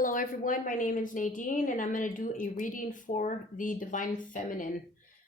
Hello everyone, my name is Nadine and I'm going to do a reading for the Divine Feminine.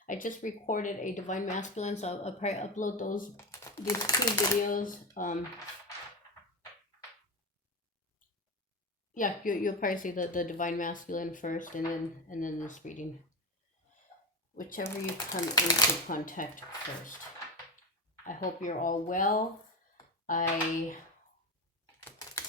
I just recorded a Divine Masculine, so I'll probably upload these two videos. Yeah, you'll probably see the Divine Masculine first and then this reading. Whichever you come into contact first. I hope you're all well. I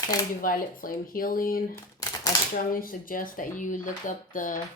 send you Violet Flame Healing. I strongly suggest that you look up the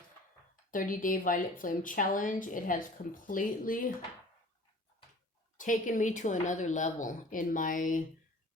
30-day Violet Flame Challenge. It has completely taken me to another level in my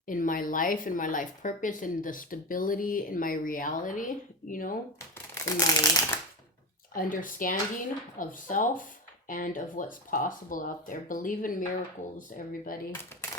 life, in my life purpose, in the stability, in my reality, in my understanding of self and of what's possible out there. Believe in miracles, everybody.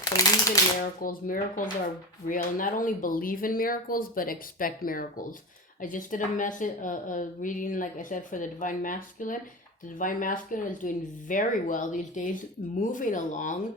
Believe in miracles. Miracles are real. Not only believe in miracles, but expect miracles. I just did a reading, like I said, for the Divine Masculine. The Divine Masculine is doing very well these days, moving along,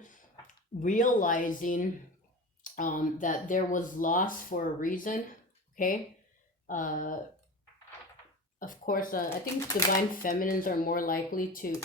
realizing that there was loss for a reason. Okay. Of course, I think Divine Feminines are more likely to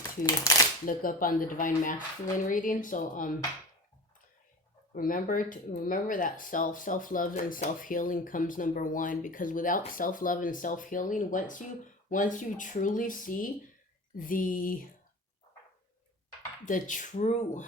look up on the Divine Masculine reading. So remember that self-love and self-healing comes number one, because without self-love and self-healing, once you truly see the true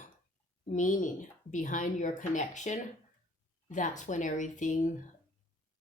meaning behind your connection, that's when everything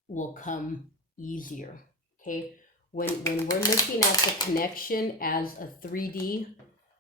will come easier. Okay, when we're looking at the connection as a 3D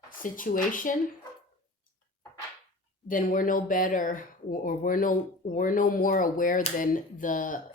situation, then we're no better, or we're no more aware than the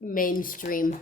mainstream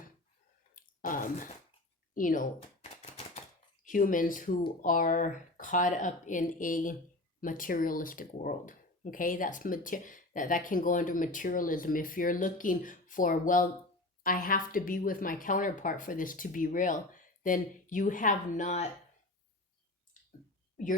humans who are caught up in a materialistic world. Okay, that can go under materialism. If you're looking for, well, I have to be with my counterpart for this to be real, then you're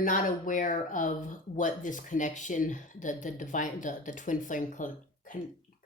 not aware of what this connection, the divine, the twin flame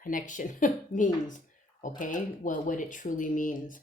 connection means. Okay, well, what it truly means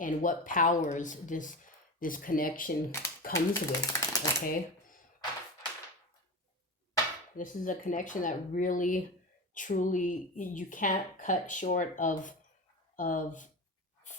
and what powers this connection comes with. Okay, this is a connection that really, truly, you can't cut short of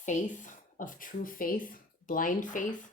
faith, of true faith, blind faith.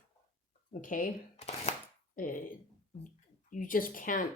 Okay, you just can't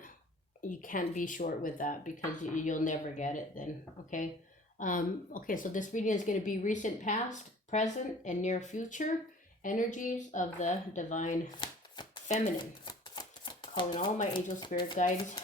be short with that, because you'll never get it then. Okay. Okay, so this reading is going to be recent, past, present, and near future energies of the Divine Feminine. Calling all my angel spirit guides,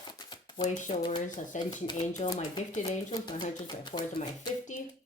way showers, Ascension angel, my gifted angels, my hundreds, my fours, and my 50.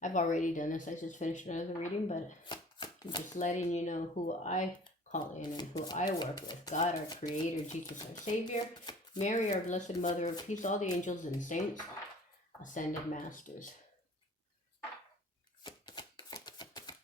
I've already done this. I just finished another reading, but I'm just letting you know who I call in and who I work with. God, our Creator, Jesus, our Savior, Mary, our Blessed Mother of Peace, all the angels and saints, Ascended Masters.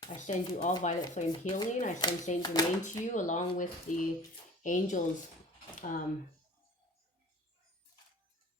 I send you all Violet Flame Healing. I send Saint Germain to you, along with the angels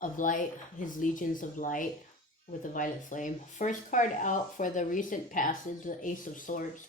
of light, his legions of light, with the Violet Flame. First card out for the recent past is the Ace of Swords.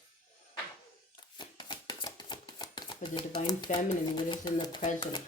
For the Divine Feminine, what is in the present?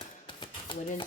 What is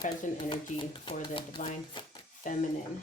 present energy for the Divine Feminine?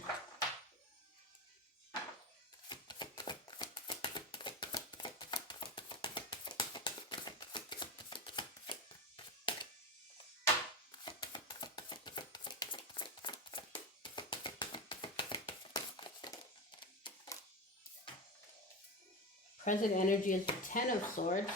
Present energy is the Ten of Swords.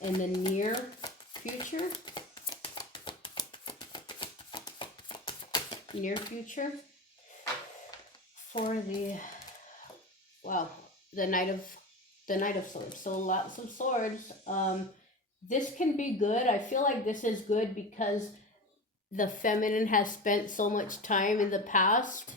In the near future, for the Knight of Swords. So lots of swords. This can be good. I feel like this is good because the feminine has spent so much time in the past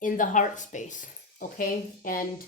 in the heart space. Okay, and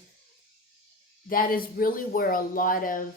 that is really where a lot of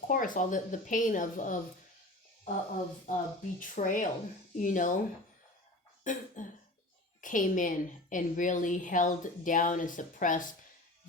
course, all the pain of betrayal, came in and really held down and suppressed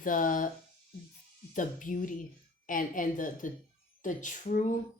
the the beauty and the true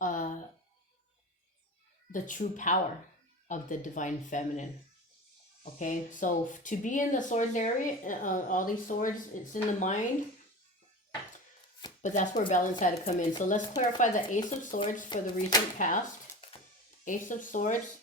uh the true power of the divine feminine. Okay, so to be in the swords area, all these swords, it's in the mind, but that's where balance had to come in. So let's clarify the Ace of Swords for the recent past. Ace of Swords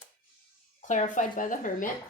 clarified by the Hermit.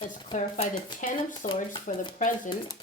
Let's clarify the Ten of Swords for the present.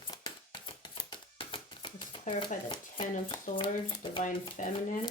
Let's clarify the Ten of Swords, divine feminine.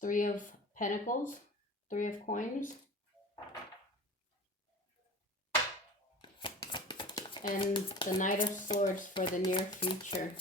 Three of Pentacles, Three of Coins, and the Knight of Swords for the near future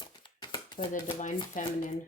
for the divine feminine.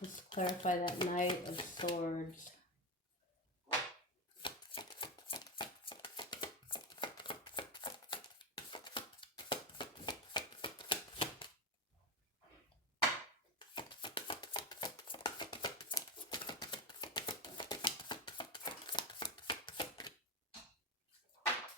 Let's clarify that Knight of Swords.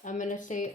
I'm gonna say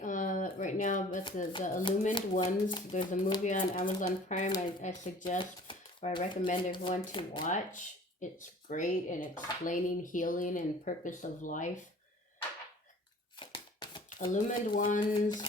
right now, but the Illumined Ones, there's a movie on Amazon Prime I suggest, or I recommend everyone to watch. It's great in explaining healing and purpose of life. Illumined Ones,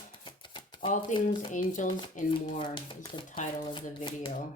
All Things Angels and More is the title of the video.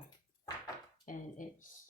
And it's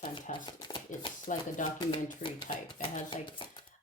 fantastic. It's like a documentary type. It has like,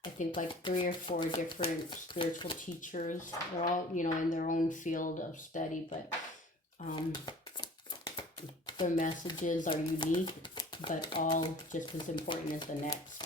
I think like 3 or 4 different spiritual teachers. They're all, you know, in their own field of study, but their messages are unique, but all just as important as the next.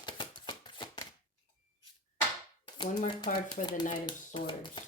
One more card for the Knight of Swords.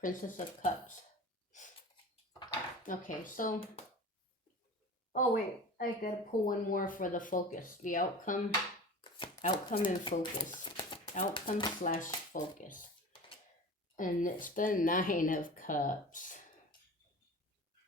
Princess of Cups. Okay, so, oh wait, I gotta pull one more for the focus. The outcome and focus. Outcome / focus. And it's the Nine of Cups,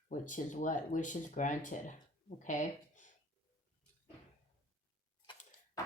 which is what? Wishes granted. Okay.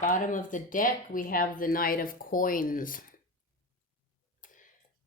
Bottom of the deck, we have the Knight of Coins.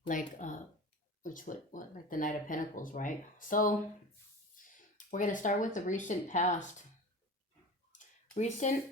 Like, like the Knight of Pentacles, right? So, we're going to start with the recent past. Recent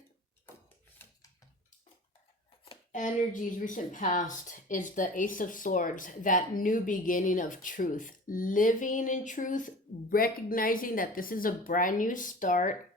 energies, recent past is the Ace of Swords, that new beginning of truth. Living in truth, recognizing that this is a brand new start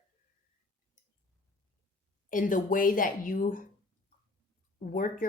in the way that you work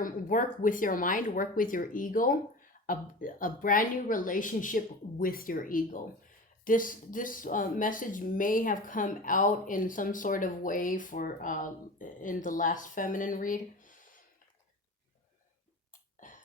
with your mind, work with your ego, a brand new relationship with your ego. This message may have come out in some sort of way for in the last feminine read.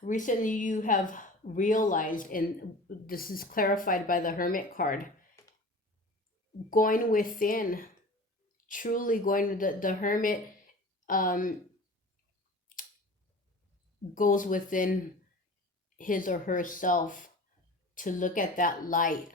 Recently you have realized, and this is clarified by the Hermit card, going within, truly going to the Hermit goes within his or herself to look at that light,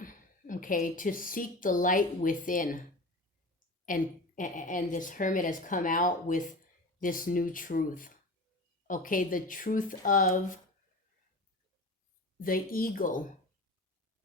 okay, to seek the light within. And this Hermit has come out with this new truth, okay, the truth of the ego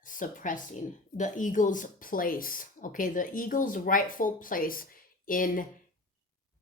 suppressing, the ego's place, okay, the ego's rightful place in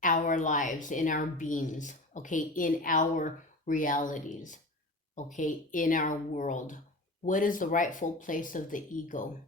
our lives, in our beings, okay, in our realities, okay, in our world. What is the rightful place of the ego?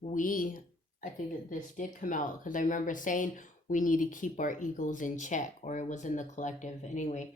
I think that this did come out because I remember saying we need to keep our egos in check, or it was in the collective anyway.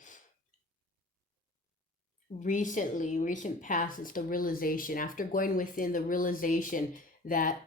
Recent past is the realization, after going within, the realization that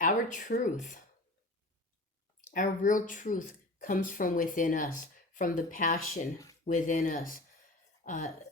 our truth, our real truth, comes from within us, from the passion within us.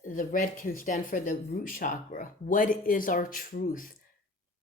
The red can stand for the root chakra. What is our truth?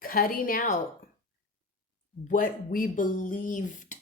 Cutting out what we believed,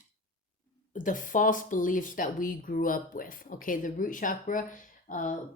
the false beliefs that we grew up with. Okay, the root chakra uh,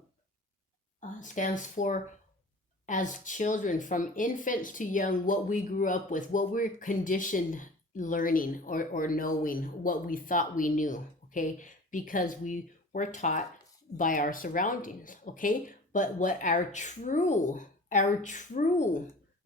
stands for, as children, from infants to young, what we grew up with, what we're conditioned learning or knowing, what we thought we knew. Okay, because we were taught by our surroundings. Okay, but what our true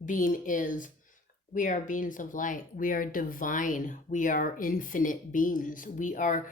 being is, we are beings of light. We are divine. We are infinite beings. We are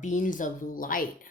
beings of light.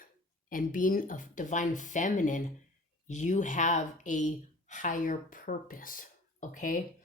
And being of divine feminine, you have a higher purpose. Okay?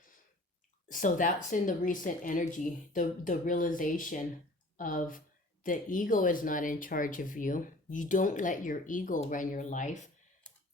So that's in the recent energy, the realization of the ego is not in charge of you. You don't let your ego run your life.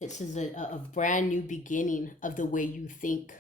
This is a brand new beginning of the way you think,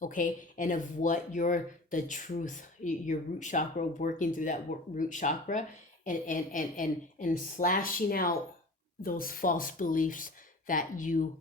okay, and of what the truth, your root chakra, working through that root chakra, and slashing out those false beliefs that you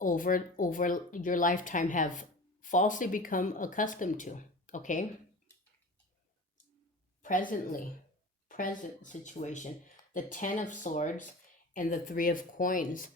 over your lifetime have falsely become accustomed to. Okay, presently, present situation, the 10 of Swords and the 3 of Coins.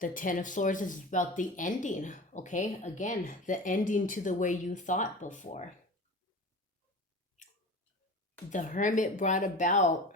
The 10 of Swords is about the ending. Okay, again, the ending to the way you thought before. The Hermit brought about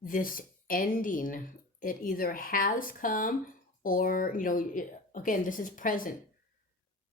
this ending. It either has come, or again, this is present.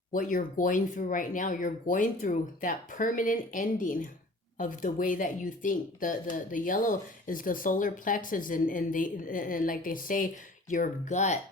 What you're going through right now, you're going through that permanent ending of the way that you think. The yellow is the solar plexus, and like they say, your gut,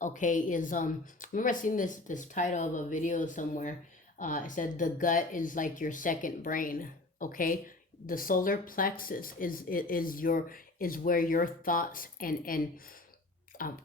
okay, is I remember seeing this title of a video somewhere. It said the gut is like your second brain. Okay, the solar plexus is where your thoughts and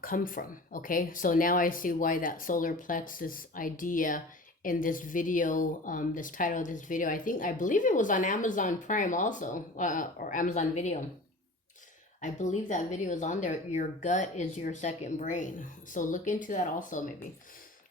come from. Okay, so now I see why that solar plexus idea in this video, this title of this video, I believe it was on Amazon Prime also, or Amazon Video. I believe that video is on there. Your gut is your second brain. So look into that also, maybe.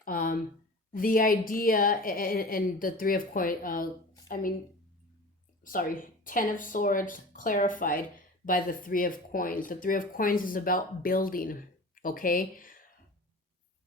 The idea, and the 3 of Coins, sorry, 10 of Swords clarified by the 3 of Coins. The 3 of Coins is about building, okay?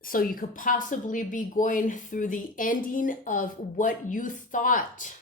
So you could possibly be going through the ending of what you thought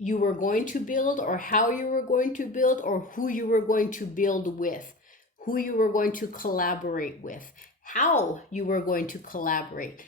you were going to build, or how you were going to build, or who you were going to build with, who you were going to collaborate with, how you were going to collaborate.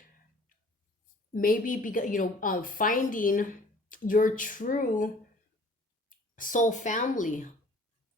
Maybe because finding your true soul family,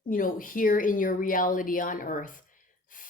here in your reality on earth,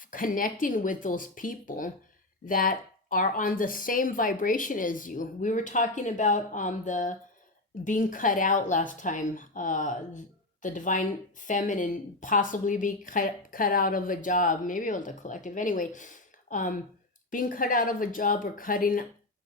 connecting with those people that are on the same vibration as you. We were talking about the being cut out last time, the divine feminine possibly be cut out of a job. Maybe it was a collective, anyway. Being cut out of a job,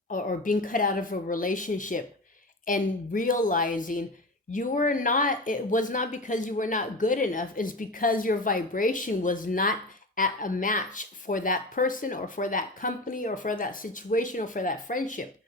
or being cut out of a relationship, and realizing it was not because you were not good enough. It's because your vibration was not at a match for that person, or for that company, or for that situation, or for that friendship.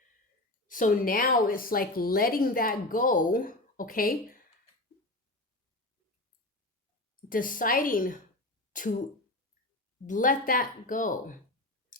So now it's like letting that go, okay? Deciding to let that go,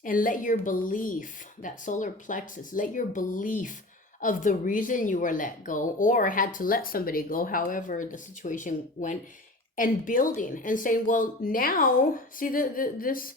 and let your belief, that solar plexus, let your belief of the reason you were let go, or had to let somebody go, however the situation went, and building and saying, well, now see this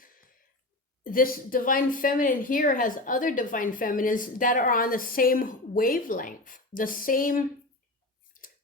divine feminine here has other divine feminines that are on the same wavelength, the same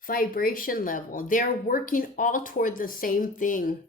vibration level. They're working all toward the same thing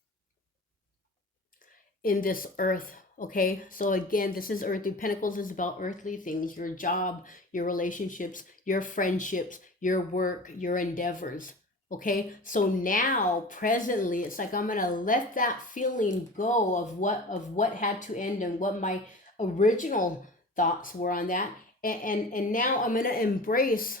in this earth. Okay, so again, this is Earthly Pentacles, is about earthly things: your job, your relationships, your friendships, your work, your endeavors. Okay, so now presently, it's like I'm gonna let that feeling go of what had to end, and what my original thoughts were on that, and now I'm gonna embrace,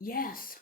yes,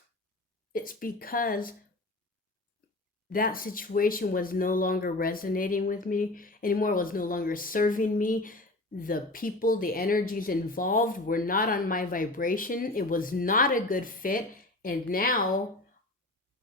it's because that situation was no longer resonating with me anymore, was no longer serving me. The people, the energies involved were not on my vibration. It was not a good fit. And now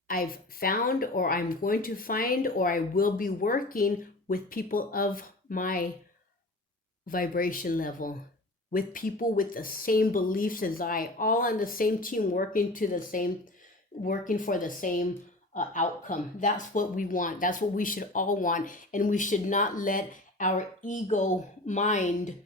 I've found, or I'm going to find, or I will be working with people of my vibration level, with people with the same beliefs as I, all on the same team, working for the same outcome. That's what we want. That's what we should all want. And we should not let our ego mind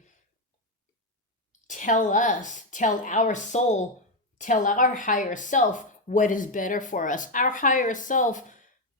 tell our soul, tell our higher self what is better for us. Our higher self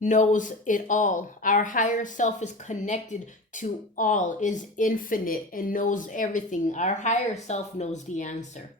knows it all. Our higher self is connected to all, is infinite, and knows everything. Our higher self knows the answer.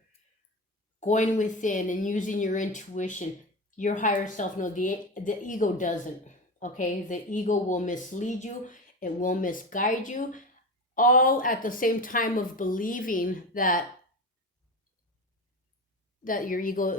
Going within and using your intuition, your higher self knows. The ego doesn't. Okay, the ego will mislead you, it will misguide you, all at the same time of believing that your ego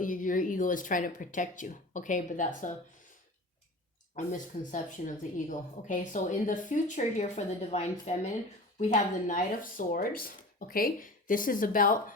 is trying to protect you. Okay, but that's a misconception of the ego. Okay, so in the future here for the divine feminine, we have the Knight of Swords. Okay, this is about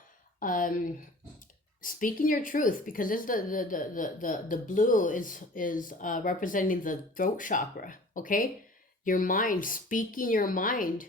speaking your truth, because this the blue is representing the throat chakra. Okay, your mind, speaking your mind,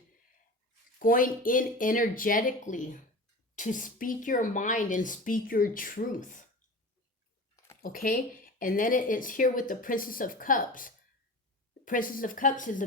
going in energetically to speak your mind and speak your truth. Okay, and then it's here with the Princess of Cups. Princess of Cups is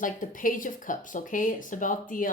like the Page of Cups. Okay, it's about the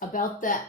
about that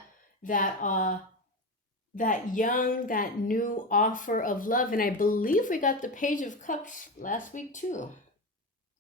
new offer of love. And I believe we got the Page of Cups last week too.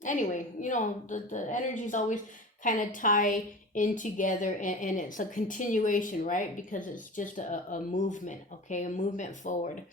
Anyway, the energies always kind of tie in together, and it's a continuation, right? Because it's just a movement. Okay, a movement forward.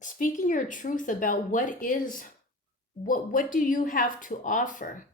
Speaking your truth about what do you have to offer.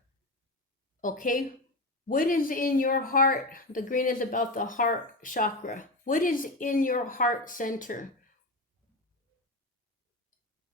Okay, what is in your heart? The green is about the heart chakra. What is in your heart center?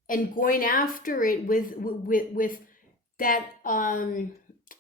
And going after it with that.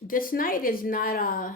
This night is not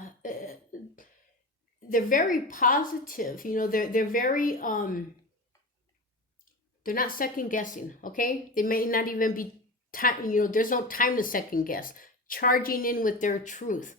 they're very positive. They're very they're not second guessing. Okay, they may not even be time. There's no time to second guess. Charging in with their truth,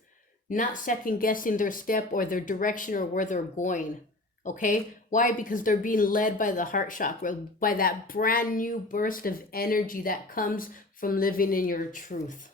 not second guessing their step or their direction or where they're going. Okay, why? Because they're being led by the heart chakra, by that brand new burst of energy that comes from living in your truth.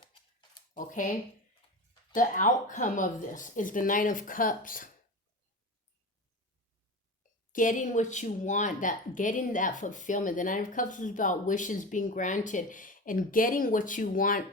Okay, the outcome of this is the Knight of Cups. Getting what you want, getting that fulfillment. The Knight of Cups is about wishes being granted and getting what you want.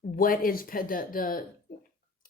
What is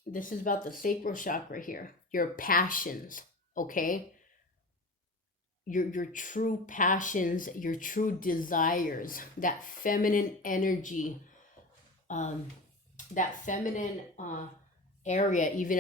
this is about the sacral chakra here. Your passions, okay? Your true passions, your true desires, that feminine energy, that feminine area, even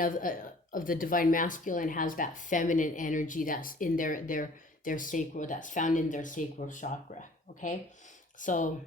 of the divine masculine, has that feminine energy that's in their sacral, that's found in their sacral chakra. Okay, so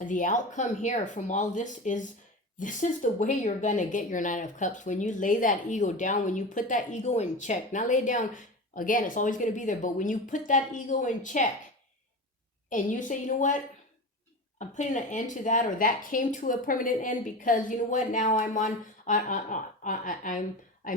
the outcome here from all this is the way you're gonna get your Knight of Cups. When you lay that ego down, when you put that ego in check, not lay it down. Again, it's always gonna be there, but when you put that ego in check and you say, you know what, I'm putting an end to that, or that came to a permanent end, because you know what, now I'm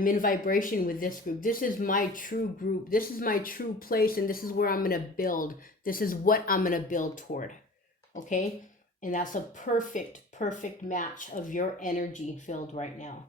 in vibration with this group. This is my true group. This is my true place, and this is where I'm gonna build. This is what I'm gonna build toward. Okay, and that's a perfect match of your energy field right now.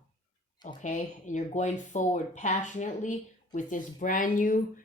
Okay, and you're going forward passionately with this brand new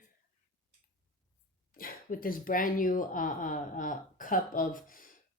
cup of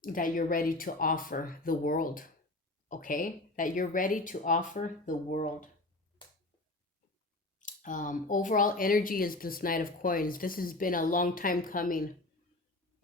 that you're ready to offer the world. Okay, that you're ready to offer the world. Overall energy is this Knight of Coins. This has been a long time coming.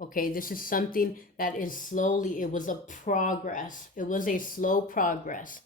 Okay, this is something that is slowly, it was a progress. It was a slow progress.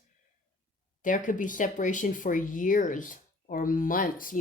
There could be separation for years or months.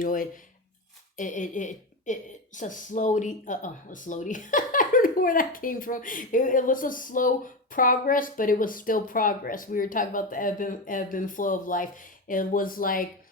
It's a slowly, I don't know where that came from. It was a slow progress, but it was still progress. We were talking about the ebb and flow of life. It was like,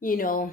you know,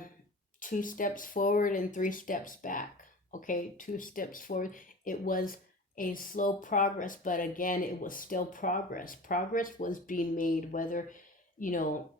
2 steps forward and 3 steps back. Okay, 2 steps forward. It was a slow progress, but again, it was still progress. Progress was being made, whether, you know,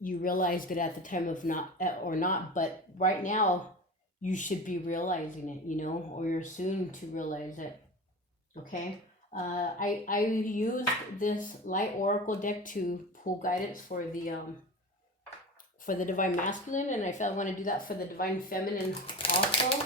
you realized it at the time of not or not, but right now you should be realizing it, you know, or you're soon to realize it. Okay. I used this light oracle deck to pull guidance for the divine masculine, and I felt I want to do that for the divine feminine also.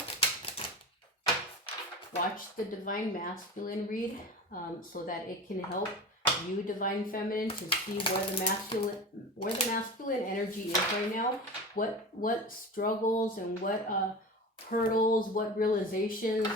Watch the divine masculine read, so that it can help you, divine feminine, to see where the masculine energy is right now, what struggles and what hurdles, what realizations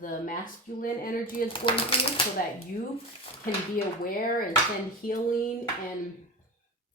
the masculine energy is going through, so that you can be aware and send healing. And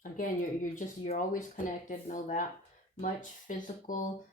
again, you're always connected, know that much. Physical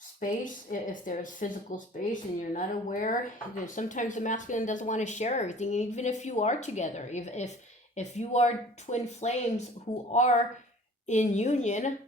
space, if there's physical space and you're not aware, then sometimes the masculine doesn't want to share everything. And even if you are together, if you are twin flames who are in union,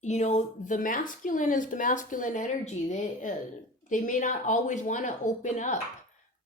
you know, the masculine is the masculine energy. They may not always want to open up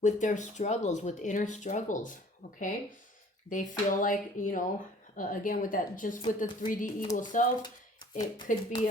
with their struggles, with inner struggles. Okay, they feel like, you know, again, with that, just with the 3D ego self, it could be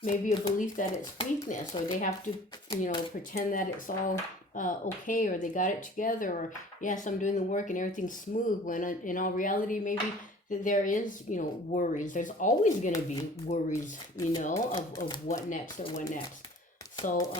maybe a belief that it's weakness, or they have to, you know, pretend that it's all okay, or they got it together, or yes, I'm doing the work and everything's smooth, when in all reality, maybe there is, you know, worries. There's always going to be worries, you know, of what next or what next. So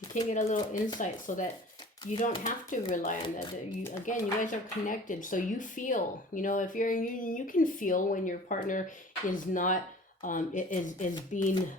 you can get a little insight so that you don't have to rely on that. You guys are connected, so you feel, you know, if you're in union, you can feel when your partner is not is being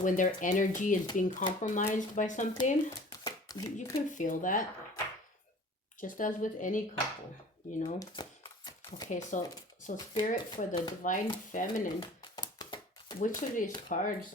when their energy is being compromised by something. You can feel that, just as with any couple, you know. Okay, so spirit, for the divine feminine, which of these cards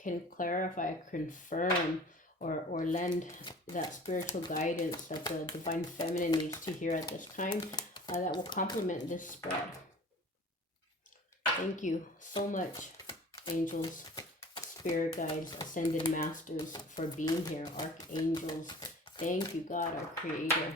can clarify, confirm, or lend that spiritual guidance that the divine feminine needs to hear at this time, that will complement this spread? Thank you so much, angels, spirit guides, ascended masters, for being here. Archangels, thank you, God, our creator,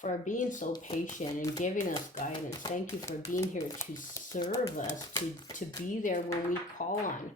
for being so patient and giving us guidance. Thank you for being here to serve us, to be there when we call on.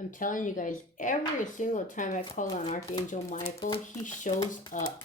I'm telling you guys, every single time I call on Archangel Michael, he shows up.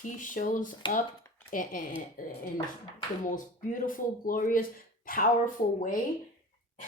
He shows up in the most beautiful, glorious, powerful way.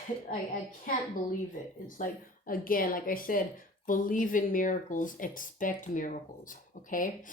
I can't believe it. It's like, again, like I said, believe in miracles, expect miracles. Okay,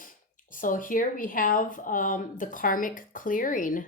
so here we have the karmic clearing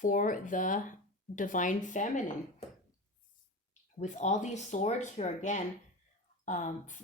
for the divine feminine, with all these swords here again.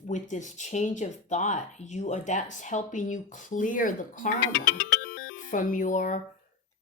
With this change of thought, that's helping you clear the karma from your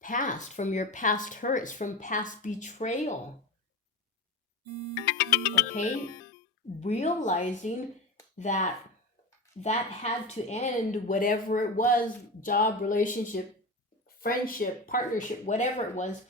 past hurts, from past betrayal. Okay, realizing that had to end, whatever it was, job, relationship, friendship, partnership, whatever it was,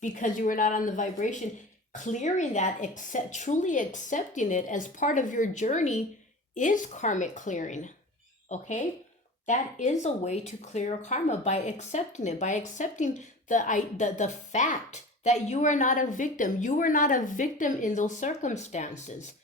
because you were not on the vibration. Clearing that, truly accepting it as part of your journey, is karmic clearing. Okay, that is a way to clear karma, by accepting it, by accepting the fact that you are not a victim. You were not a victim in those circumstances.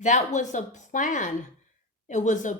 That was a plan. It was a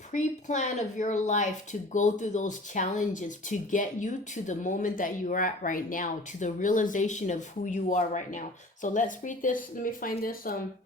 pre-plan of your life to go through those challenges, to get you to the moment that you are at right now, to the realization of who you are right now. So let's read this. Let me find this. And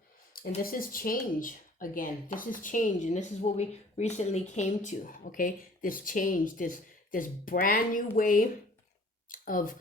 this is change. Again, this is change, and this is what we recently came to. Okay, this change, this brand new way of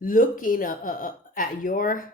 looking at your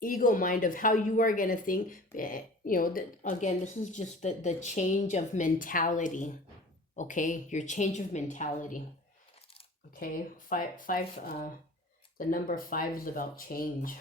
ego mind, of how you are going to think. You know, again, this is just the change of mentality. Okay, your change of mentality. Okay, five The number 5 is about change.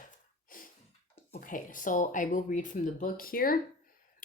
Okay, so I will read from the book here.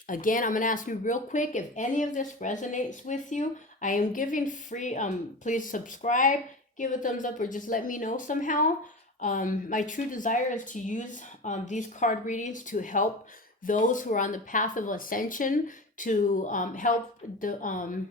Again, I'm going to ask you real quick if any of this resonates with you. I am giving free, please subscribe, give a thumbs up, or just let me know somehow. My true desire is to use these card readings to help those who are on the path of ascension, to help the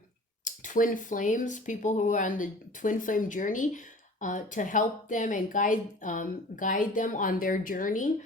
twin flames, people who are on the twin flame journey, to help them and guide them on their journey.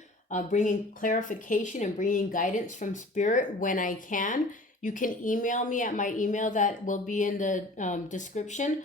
Bringing clarification and bringing guidance from spirit when I can. You can email me at my email that will be in the description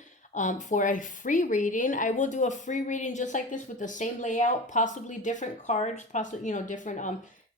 for a free reading. I will do a free reading just like this with the same layout, possibly different cards, possibly different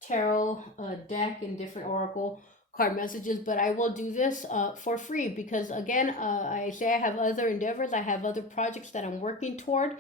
tarot deck and different oracle card messages, but I will do this for free because again, I say I have other endeavors, I have other projects that I'm working toward.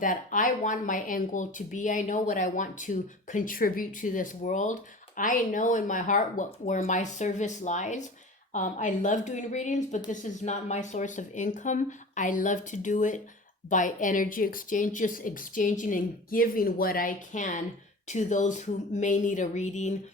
That I want my end goal to be. I know what I want to contribute to this world. I know in my heart where my service lies. I love doing readings, but this is not my source of income. I love to do it by energy exchange, just exchanging and giving what I can to those who may need a reading,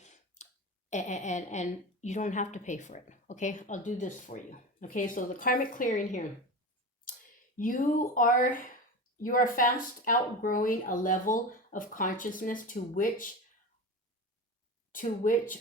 and you don't have to pay for it. Okay, I'll do this for you. Okay, so the karmic clearing here. You are fast outgrowing a level of consciousness to which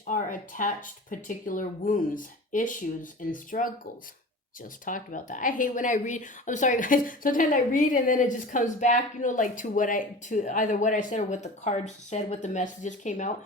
are attached particular wounds, issues, and struggles. Just talked about that. I hate when I read. I'm sorry, guys. Sometimes I read and then it just comes back, like to either what I said or what the cards said, what the messages came out.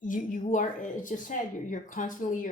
You are. It just said you're constantly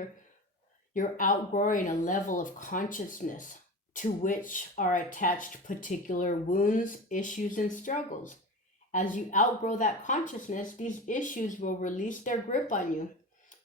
you're outgrowing a level of consciousness to which are attached particular wounds, issues, and struggles. As you outgrow that consciousness, these issues will release their grip on you.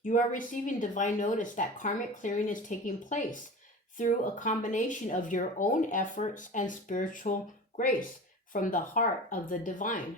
You are receiving divine notice that karmic clearing is taking place through a combination of your own efforts and spiritual grace from the heart of the divine.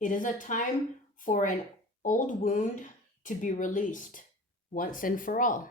It is a time for an old wound to be released once and for all.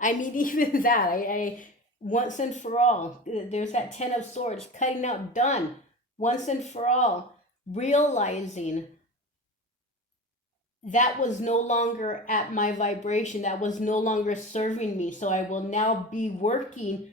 I mean, even that, I once and for all. There's that 10 of swords, cutting out, done, once and for all, realizing that was no longer at my vibration, that was no longer serving me, so I will now be working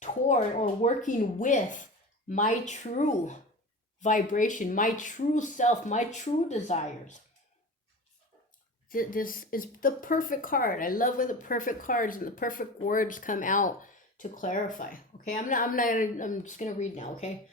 toward or working with my true vibration, my true self, my true desires. This is the perfect card. I love when the perfect cards and the perfect words come out to clarify. Okay, I'm just gonna read now. Okay,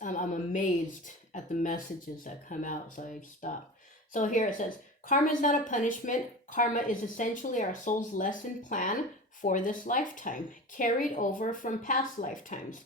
I'm amazed at the messages that come out, so I stop. So here it says, karma is not a punishment. Karma is essentially our soul's lesson plan for this lifetime, carried over from past lifetimes.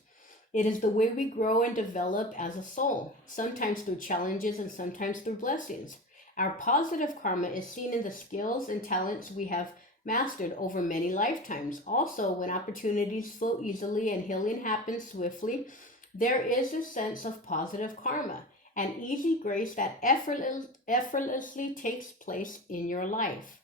It is the way we grow and develop as a soul, sometimes through challenges and sometimes through blessings. Our positive karma is seen in the skills and talents we have mastered over many lifetimes. Also, when opportunities flow easily and healing happens swiftly, there is a sense of positive karma, an easy grace that effortlessly takes place in your life.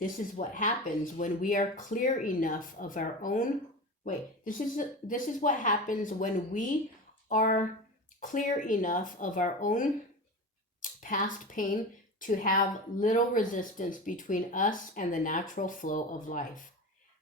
This is what happens when we are clear enough of our own. This is what happens when we are clear enough of our own past pain to have little resistance between us and the natural flow of life.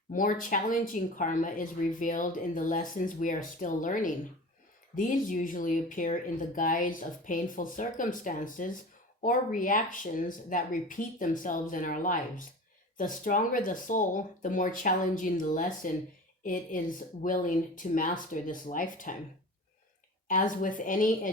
More challenging karma is revealed in the lessons we are still learning. These usually appear in the guise of painful circumstances or reactions that repeat themselves in our lives. The stronger the soul, the more challenging the lesson it is willing to master this lifetime. As with any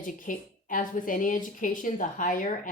education, the higher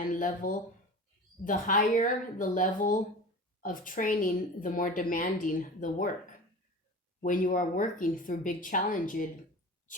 the level of training, the more demanding the work. When you are working through big challenges,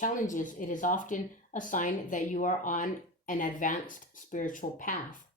it is often a sign that you are on an advanced spiritual path.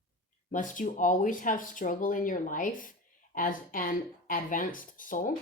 Must you always have struggle in your life as an advanced soul?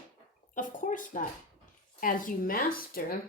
Of course not. As you master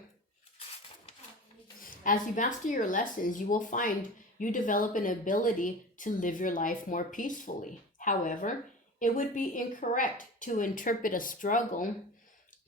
your lessons, you will find you develop an ability to live your life more peacefully. However, it would be incorrect to interpret a struggle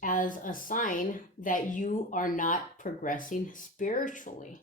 as a sign that you are not progressing spiritually.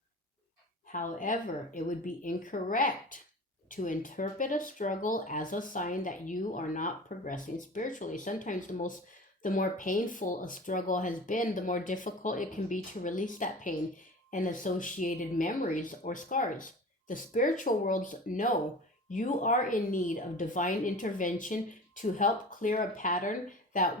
However, it would be incorrect to interpret a struggle as a sign that you are not progressing spiritually. Sometimes the more painful a struggle has been, the more difficult it can be to release that pain and associated memories or scars. The spiritual worlds know you are in need of divine intervention to help clear a pattern that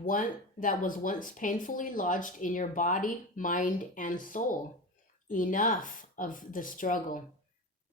was once painfully lodged in your body, mind, and soul. Enough of the struggle.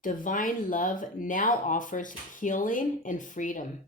Divine love now offers healing and freedom.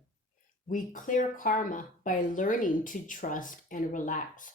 We clear karma by learning to trust and relax,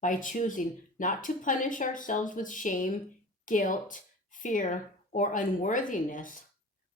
by choosing not to punish ourselves with shame, guilt, fear, or unworthiness,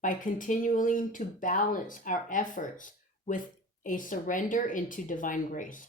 by continuing to balance our efforts with a surrender into divine grace.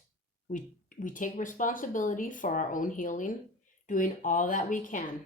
We take responsibility for our own healing, doing all that we can,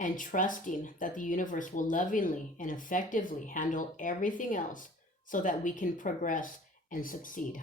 and trusting that the universe will lovingly and effectively handle everything else so that we can progress and succeed.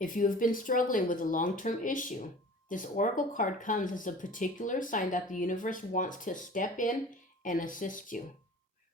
If you have been struggling with a long term issue, this oracle card comes as a particular sign that the universe wants to step in and assist you.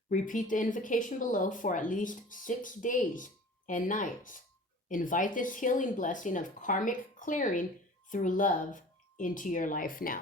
Repeat the invocation below for at least 6 days and nights. Invite this healing blessing of karmic clearing through love into your life now.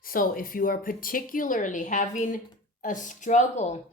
So if you are particularly having a struggle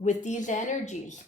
with these energies,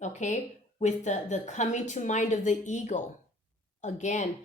okay, with the coming to mind of the ego, again,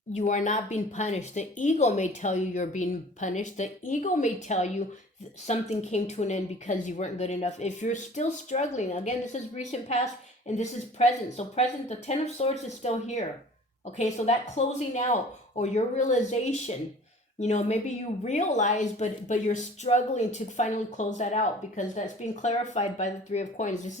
you are not being punished. The ego may tell you you're being punished. The ego may tell you something came to an end because you weren't good enough. If you're still struggling, again, this is recent past and this is present. So present, the Ten of Swords is still here. Okay, so that closing out or your realization, maybe you realize, but you're struggling to finally close that out because that's being clarified by the Three of Coins. This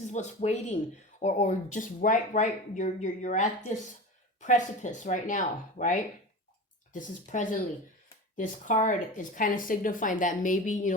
is what's waiting, or just right. You're at this precipice right now, right? This is presently. This card is kind of signifying that maybe,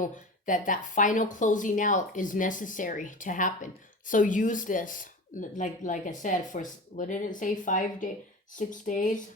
that final closing out is necessary to happen. So use this, like I said, for, what did it say, 5 days, 6 days?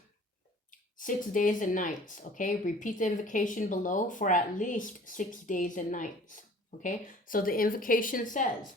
6 days and nights, okay? Repeat the invocation below for at least 6 days and nights, okay? So the invocation says,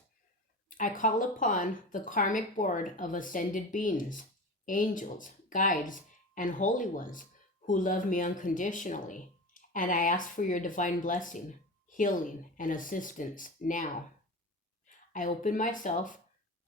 I call upon the karmic board of ascended beings, angels, guides, and holy ones who love me unconditionally, and I ask for your divine blessing, healing, and assistance now. I open myself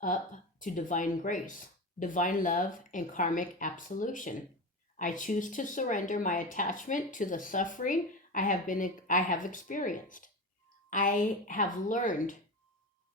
up to divine grace, divine love, and karmic absolution. I choose to surrender my attachment to the suffering I have experienced. I have learned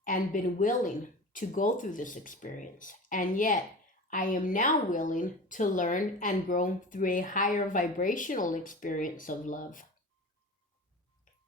and been willing to go through this experience, and yet I am now willing to learn and grow through a higher vibrational experience of love.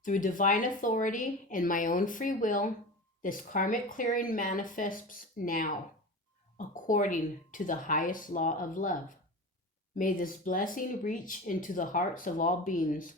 Through divine authority and my own free will, this karmic clearing manifests now, according to the highest law of love. May this blessing reach into the hearts of all beings,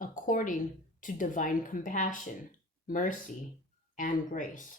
according to divine compassion, mercy, and grace.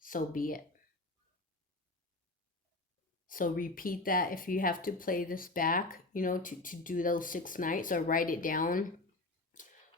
So be it. So repeat that if you have to play this back, to do those 6 nights, or write it down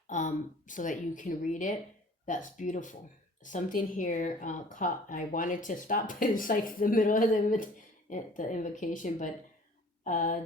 so that you can read it. That's beautiful. Something here I wanted to stop, but it's like the middle of the invocation, but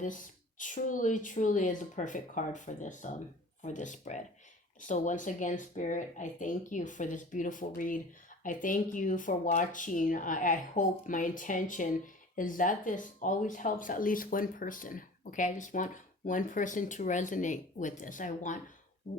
this truly is a perfect card for this spread. So once again, Spirit, I thank you for this beautiful read. I thank you for watching. I hope, my intention is that this always helps at least one person. Okay, I just want one person to resonate with this. I want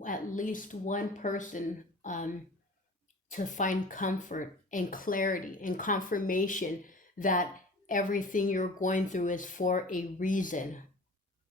at least one person to find comfort and clarity and confirmation that everything you're going through is for a reason.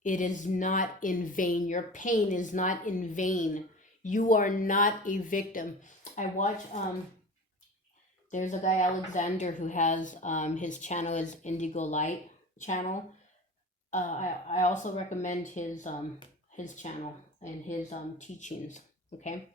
It is not in vain. Your pain is not in vain. You are not a victim. I watch there's a guy, Alexander, who has his channel is Indigo Light channel. I also recommend his channel and his teachings. Okay,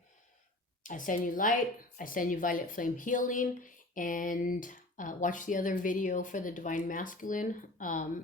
I send you light. I send you violet flame healing, and watch the other video for the divine masculine,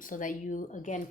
so that you again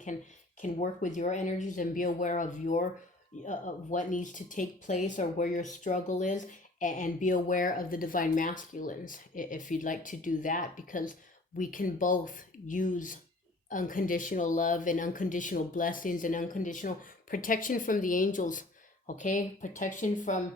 can work with your energies and be aware of your of what needs to take place or where your struggle is, and be aware of the divine masculines if you'd like to do that, because we can both use unconditional love and unconditional blessings and unconditional protection from the angels. Okay, protection from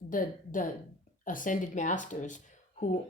the ascended masters who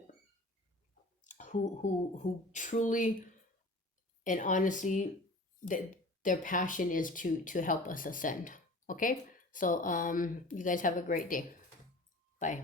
who truly and honestly, that their passion is to help us ascend. Okay, so you guys have a great day. Bye.